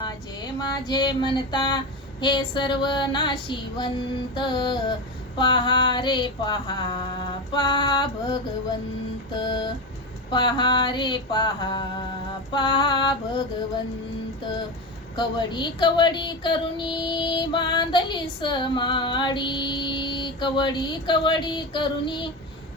माझे माझे म्हणता हे सर्व नाशिवंत, पहा रे पहा पहा भगवंत, पहा रे पहा पहा भगवंत. कवडी कवडी करुणी बांधली समाडी, कवडी कवडी करुणी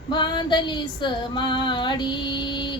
बांधली समाडी.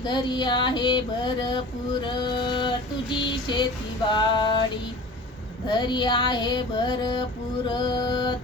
घरी आहे भरपूर तुझी शेतीवाडी, घरी आहे भरपूर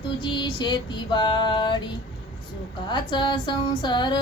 तुझी शेतीवाडी. सुखाचा संसार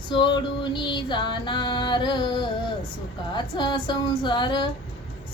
सोडून जाणार, सुखाचा संसार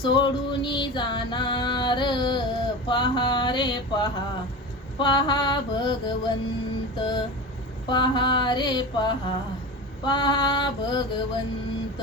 सोडून जाणार. पहा रे पहा पहा भगवंत, पहा रे पहा पहा भगवंत.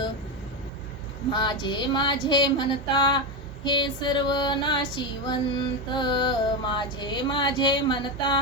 माझे माझे म्हणता हे सर्व नाशिवंत, माझे माझे म्हणता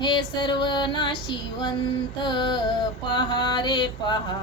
हे सर्व नाशिवंत. पहा रे पहा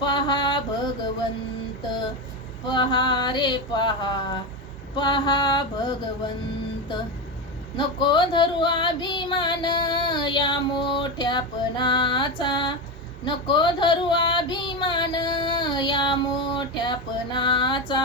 पहा भगवंत, पहा रे पहा पहा भगवंत. नको धरू अभिमान या मोठ्यापणाचा, नको धरू अभिमान या मोठ्यापणाचा.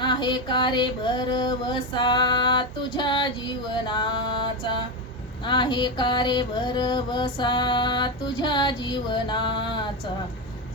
आहे का रे भरवसा तुझ्या जीवनाचा, आहे का रे भरवसा तुझ्या जीवनाचा.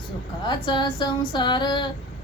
सुखाचा संसार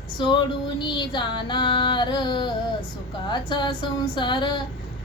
सोडून जाणार, सुखाचा संसार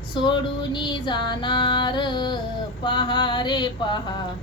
सोडून जाणार. पहा रे पहा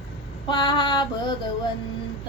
पहा भगवंत,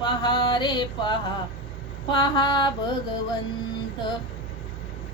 पहा रे पहा पहा भगवंत.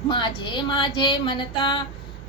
माझे माझे म्हणता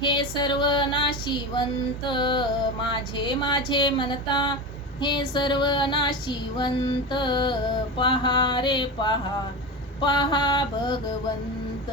हे सर्व नाशिवंत, माझे माझे म्हणता हे सर्व नाशिवंत. पहा रे पहा पहा भगवंत,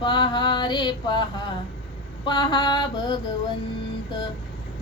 पहा रे पहा पहा भगवंत.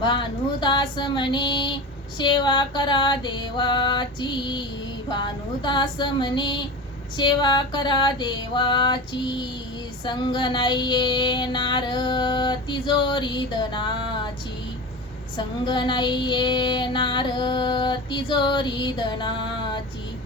भानुदास म्हणे सेवा करा देवाची, भानुदास म्हणे सेवा करा देवाची. संग नाही येणार तिजोरी धनाची, संग नाही येणार तिजोरी धनाची.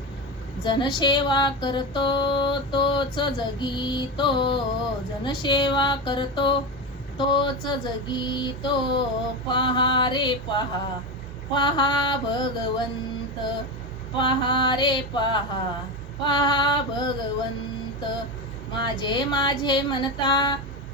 जनसेवा करतो तोच जगीतो, जनसेवा करतो तोच जगीतो. पहा रे पहा पहा भगवंत, पहा रे पहा पहा भगवंत. माझे माझे म्हणता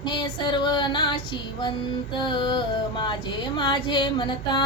हे सर्व नाशिवंत, माझे माझे म्हणता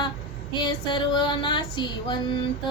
हे सर्व नाशिवंत.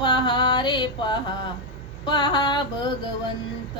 पहा रे पहा पहा भगवंत,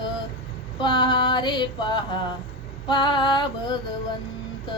पहा रे पहा पहा भगवंत.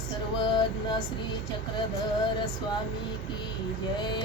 सर्वज्ञ श्री चक्रधर स्वामी की जय.